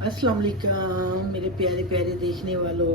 अस्सलाम वालेकुम मेरे प्यारे प्यारे देखने वालों।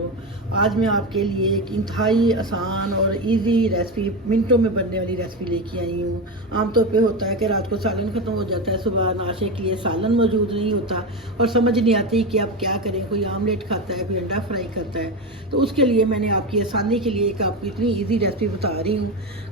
आज मैं आपके लिए एक इंतहाई आसान और इजी रेसिपी, मिनटों में बनने वाली रेसिपी लेके आई हूँ। आमतौर पे होता है कि रात को सालन ख़त्म हो जाता है, सुबह नाश्ते के लिए सालन मौजूद नहीं होता और समझ नहीं आती कि आप क्या करें। कोई आमलेट खाता है, कोई अंडा फ्राई करता है, तो उसके लिए मैंने आपकी आसानी के लिए एक आपको इतनी ईजी रेसिपी बता रही हूँ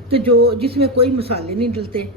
कि जिसमें कोई मसाले नहीं डलते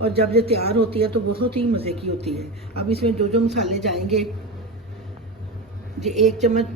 और जब ये तैयार होती है तो बहुत ही मज़े की होती है। अब इसमें जो जो मसाले जाएंगे, जी 1 चम्मच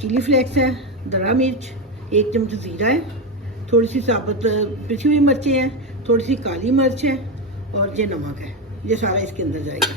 चिली फ्लेक्स है, दरा मिर्च, 1 चम्मच ज़ीरा है, थोड़ी सी साबुत पिसी हुई मिर्चें हैं, थोड़ी सी काली मिर्च है और ये नमक है। ये सारा इसके अंदर जाएगा।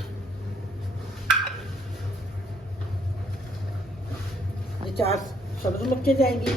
ये 4 सब्ज़ मिर्चें जाएंगी,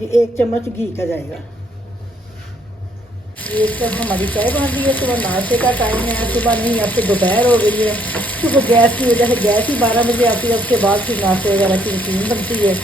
ये 1 चम्मच घी का जाएगा। ये सब हमारी चाय बन रही है। सुबह नाश्ते का टाइम है, सुबह नहीं अब तो दोपहर हो गई है क्योंकि गैस की वजह से गैस ही 12 बजे आती है। उसके बाद फिर नाश्ते वगैरह की मशीन बनती है।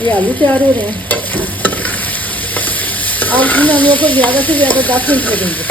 ये आलू तैयार हो रहे हैं। आप इन आलुओं को ज़्यादा से ज़्यादा 10 मिनट लगेंगे।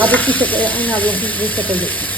आप इसकी शक्ल, इन आलुओं की शक्ल देखिए।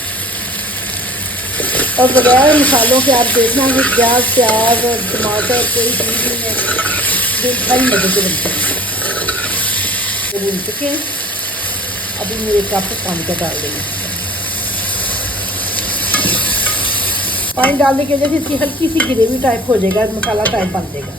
और बगैर मसालों के आप देखना कि प्याज, टमाटर कोई चीज़ नहीं है, इंतहाई मजे के बनते हैं। भून चुके हैं, अभी मेरे कप पानी का डाल देंगे। पानी डालने के वजह से इसकी हल्की सी ग्रेवी टाइप हो जाएगा, मसाला टाइप बन जाएगा।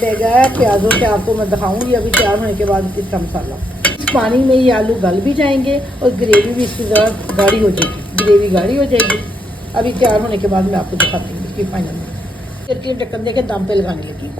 बगैर प्याजों के आपको मैं दिखाऊंगी अभी तैयार होने के बाद इसका मसाला। इस पानी में ये आलू गल भी जाएंगे और ग्रेवी भी इसकी ज़रा गाढ़ी हो जाएगी, ग्रेवी गाढ़ी हो जाएगी। अभी तैयार होने के बाद मैं आपको दिखाती हूँ इसकी फाइनल में। ढक्कन देके दम पे लगाने लगी।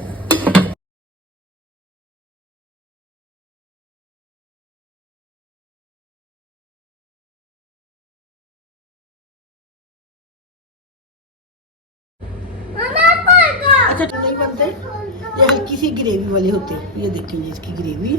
अच्छा नहीं बनते, ये हल्की सी ग्रेवी वाले होते हैं। ये देखेंगे इसकी ग्रेवी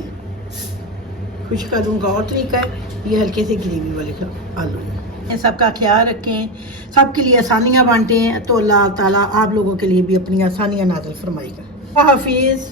खुश करूँगा और तरीका है। ये हल्के से ग्रेवी वाले आलू हैं। सबका ख्याल रखें, सबके लिए आसानियाँ बांटें तो अल्लाह ताला आप लोगों के लिए भी अपनी आसानियाँ नाज़िल फरमाएगा। हाफिज़।